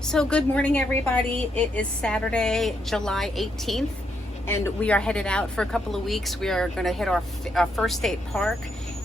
So good morning, everybody. It is Saturday, July 18th, and we are headed out for a couple of weeks. We are going to hit our first state park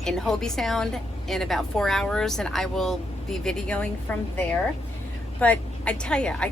in Hobe Sound in about 4 hours, and I will be videoing from there. But I tell you, I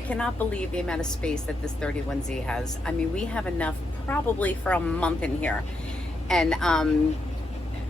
cannot believe the amount of space that this 31Z has. I mean, we have enough probably for a month in here. And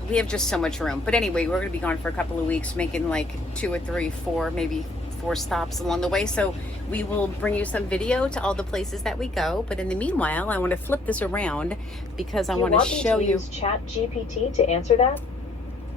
we have just so much room. But anyway, we're going to be gone for a couple of weeks, making like 2 or 3, 4, maybe 4 stops along the way. So we will bring you some video to all the places that we go. But in the meanwhile, I want to flip this around because I want to show you. Use Chat GPT to answer that?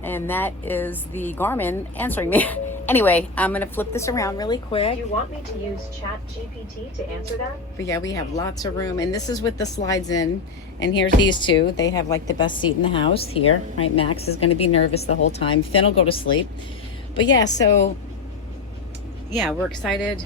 And that is the Garmin answering me. Anyway, I'm going to flip this around really quick. You want me to use Chat GPT to answer that? But yeah, we have lots of room, and this is with the slides in. And here's these two. They have like the best seat in the house here, right? Max is going to be nervous the whole time. Finn will go to sleep. But yeah, so yeah, we're excited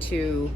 to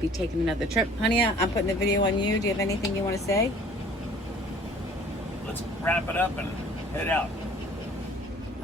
be taking another trip. Honey, I'm putting the video on you. Do you have anything you want to say? Let's wrap it up and head out.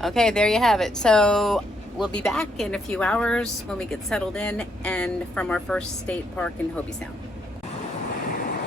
Okay, there you have it. So we'll be back in a few hours when we get settled in and from our first state park in Hobe Sound.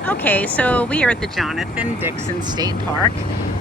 Okay, so we are at the Johnathan Dickinson State Park,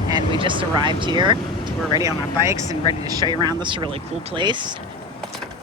and we just arrived here. We're ready on our bikes and ready to show you around this really cool place.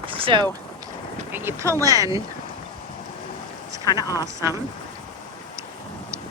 So when you pull in, it's kind of awesome.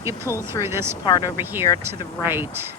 You pull through this part over here to the right,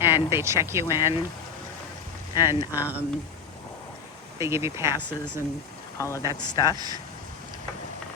and they check you in, and they give you passes and all of that stuff.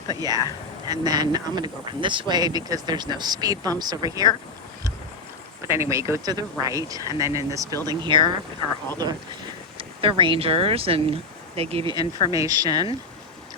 But yeah, and then I'm gonna go around this way because there's no speed bumps over here. But anyway, you go to the right, and then in this building here are all the rangers, and they give you information,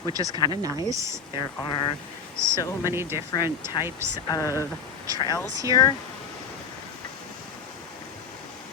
which is kind of nice. There are so many different types of trails here.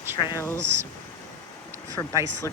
Trails for bicycles,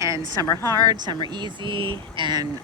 and some are hard, some are easy, and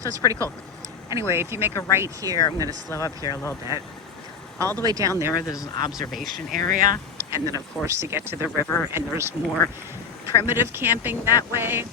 so it's pretty cool. Anyway, if you make a right here, I'm going to slow up here a little bit. All the way down there's an observation area, and then of course you get to the river, and there's more primitive camping that way.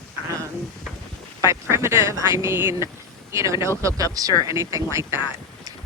By primitive, I mean, no hookups or anything like that,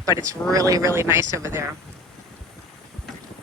but it's really, really nice over there.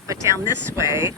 But down this way,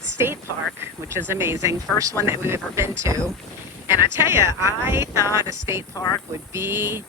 State Park, which is amazing, first one that we've ever been to. And I tell you, I thought a state park would be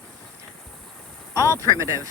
all primitive,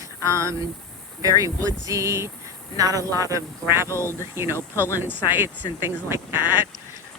very woodsy, not a lot of graveled, pull-in sites and things like that.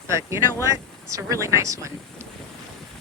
But you know what? It's a really nice one.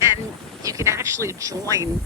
And you can actually join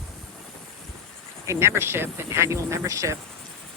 a membership, an annual membership,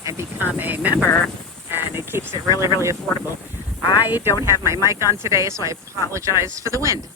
and become a member, and it keeps it really, really affordable. I don't have my mic on today, so I apologize for the wind.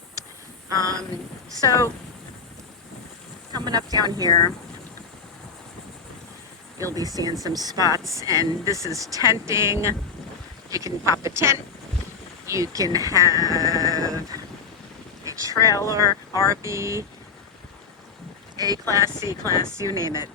So coming up down here, you'll be seeing some spots, and this is tenting. You can pop a tent. You can have a trailer, RV, A-class, C-class, you name it.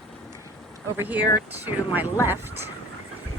Over here to my left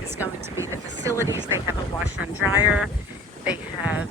is going to be the facilities. They have a washer and dryer. They have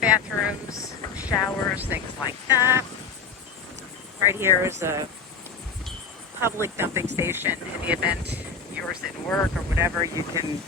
bathrooms, showers, things like that. Right here is a public dumping station. In the event you were sitting work or whatever, you can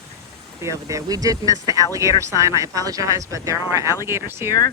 be over there. We did miss the alligator sign. I apologize, but there are alligators here.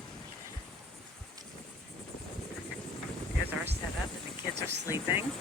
There's our setup, and the kids are sleeping.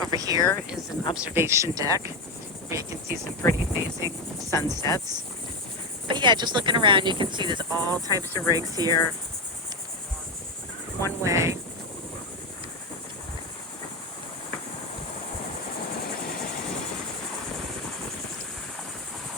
Over here is an observation deck where you can see some pretty amazing sunsets. But yeah, just looking around, you can see there's all types of rigs here. One way.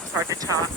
It's hard to talk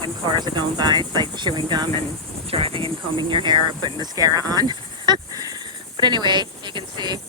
when cars are going by. It's like chewing gum and driving and combing your hair or putting mascara on. But anyway, you can see.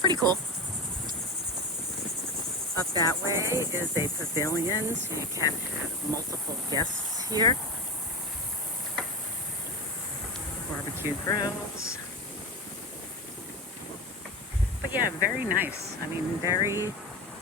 Pretty cool. Up that way is a pavilion, so you can have multiple guests here. Barbecue grills. But yeah, very nice. I mean, very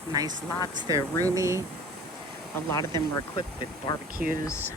nice lots. They're roomy. A lot of them were equipped with barbecues.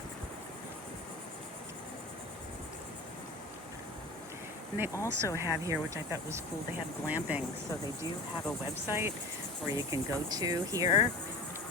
And they also have here, which I thought was cool, they have glamping. So they do have a website where you can go to here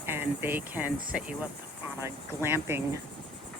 and they can set you up on a glamping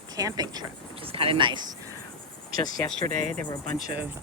camping trip, which is kind of nice. Just yesterday, there were a bunch of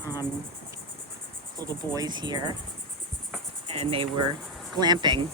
little boys here and they were glamping.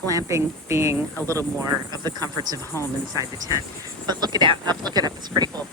Glamping being a little more of the comforts of home inside the tent. But look it up, it's pretty cool.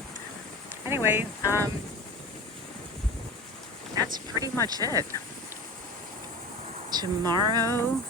Anyway, that's pretty much it. Tomorrow,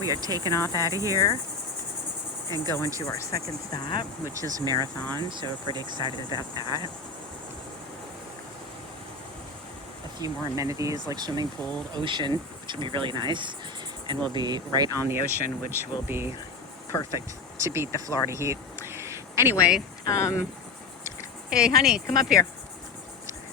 we are taking off out of here and going to our second stop, which is Marathon. So we're pretty excited about that. A few more amenities like swimming pool, ocean, which will be really nice. And we'll be right on the ocean, which will be perfect to beat the Florida heat. Anyway, hey, honey, come up here.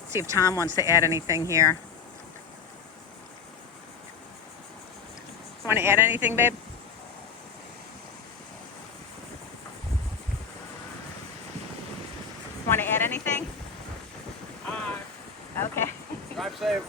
See if Tom wants to add anything here. Want to add anything, babe? Want to add anything? Okay. Drive safe.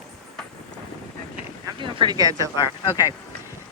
Okay, I'm doing pretty good so far. Okay.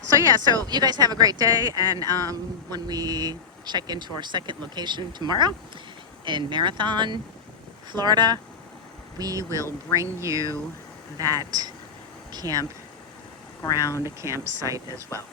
So yeah, so you guys have a great day, and when we check into our second location tomorrow in Marathon, Florida, we will bring you that campsite as well.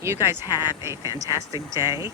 You guys have a fantastic day,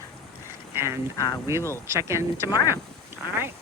and we will check in tomorrow. All right.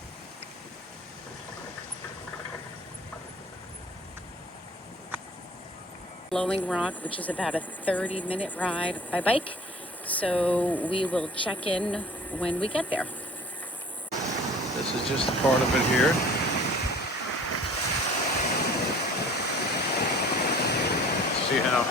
Blowing Rock, which is about a 30-minute ride by bike. So we will check in when we get there. This is just a part of it here. See how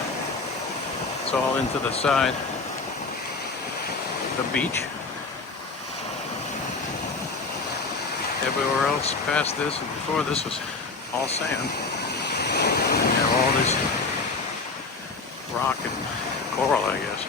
it's all into the side of the beach. Everywhere else past this and before this was all sand. And you have all this rock and coral, I guess.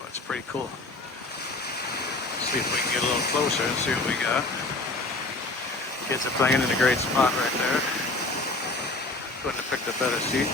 But it's pretty cool. See if we can get a little closer and see what we got. Kids are playing in a great spot right there. Couldn't have picked a better seat.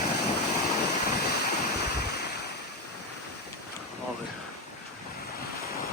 All the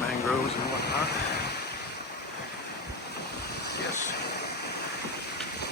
mangroves and whatnot. Yes.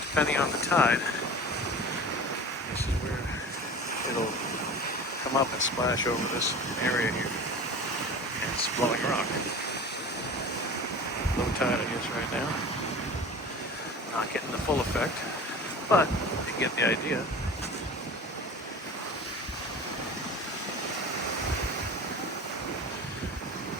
Depending on the tide, this is where it'll come up and splash over this area here. And it's blowing rock. Low tide, I guess, right now. Not getting the full effect, but you get the idea.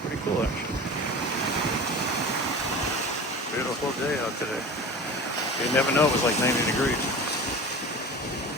Pretty cool, actually. Beautiful day out today. You never know it was like 90 degrees.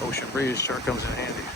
Ocean breeze sure comes in handy.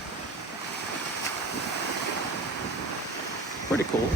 Pretty cool.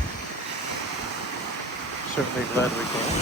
Certainly glad we came.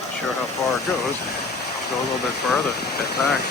Not sure how far it goes. Go a little bit further, head back.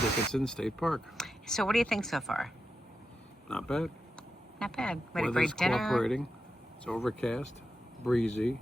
Dickinson State Park. So what do you think so far? Not bad. Not bad. We had a Weather's great dinner. cooperating. It's overcast, breezy.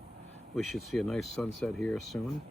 We should see a nice sunset here soon.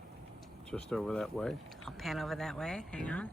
Just over that way. I'll pan over that way. Hang on.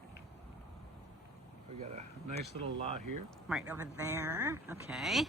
We got a nice little lot here. Right over there. Okay.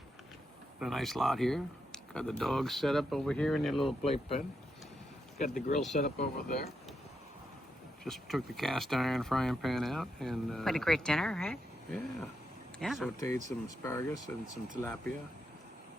A nice lot here. Got the dogs set up over here in their little playpen. Got the grill set up over there. Just took the cast iron frying pan out and What a great dinner, right? yeah. Yeah. Sauteed some asparagus and some tilapia.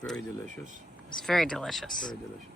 Very delicious. It's very delicious. Very delicious.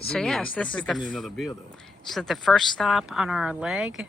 So yes, this is I need another beer though. So the first stop on our leg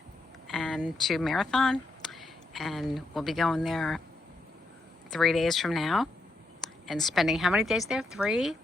and to Marathon, and we'll be going there 3 days from now and spending how many days there? 3?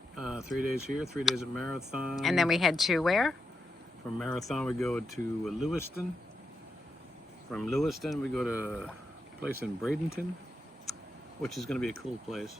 3 days here, 3 days at Marathon. And then we head to where? From Marathon we go to Lewiston. From Lewiston we go to a place in Bradenton, which is going to be a cool place.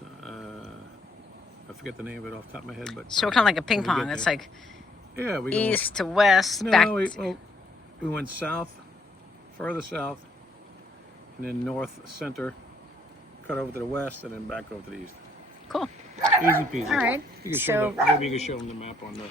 A forget the name of it off the top of my head, but So we're kind of like a ping when we pong. get It's there. like Yeah, we go east to west, No, back. we went south, further south, and then north, center, cut over to the west, and then back over to the east. Cool. Easy peasy. All right. You can So- show them, maybe you can show them the map on the.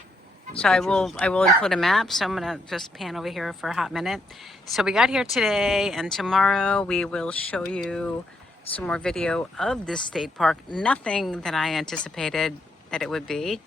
So I will include a map. So I'm gonna just pan over here for a hot minute. So we got here today, and tomorrow we will show you some more video of this state park. Nothing that I anticipated that it would be,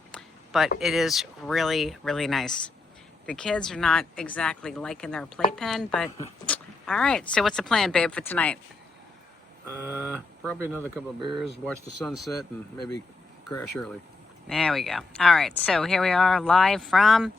but it is really, really nice. The kids are not exactly liking their playpen, but all right. So what's the plan, babe, for tonight? Probably another couple of beers, watch the sunset, and maybe crash early. There we go. All right. So here we are live from.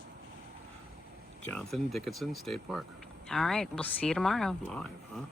Johnathan Dickinson State Park. All right. We'll see you tomorrow. Live, huh?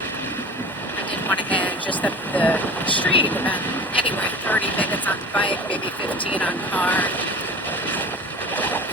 I did want to head just up the street, about anywhere 30 minutes on bike, maybe 15 on car,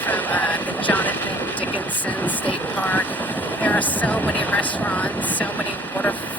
from the Johnathan Dickinson State Park. There are so many restaurants, so many waterfront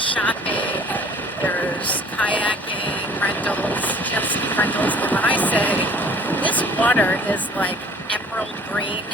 shopping. There's kayaking, rentals, jet ski rentals. And when I say this water is like emerald green,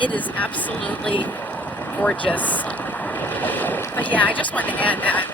it is absolutely gorgeous. But yeah, I just wanted to add that.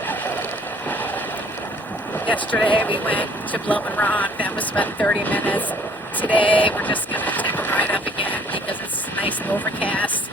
Yesterday we went to Blowing Rock. That was about 30 minutes. Today we're just going to take a ride up again because it's nice and overcast.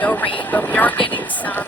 No rain, but we are getting some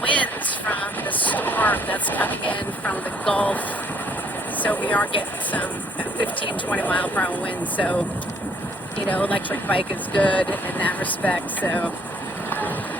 winds from the storm that's coming in from the Gulf. So we are getting some 15, 20 mile per hour winds. So, you know, electric bike is good in that respect. So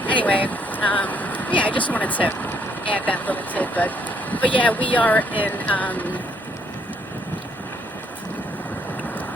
anyway, yeah, I just wanted to add that little tidbit. But yeah, we are in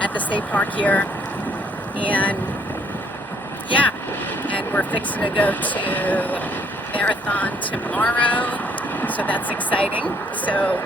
at the state park here, and yeah, and we're fixing to go to Marathon tomorrow, so that's exciting. So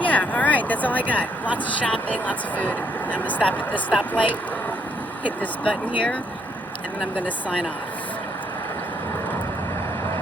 yeah, all right, that's all I got. Lots of shopping, lots of food. I'm gonna stop at this stoplight, hit this button here, and then I'm gonna sign off.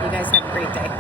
You guys have a great day.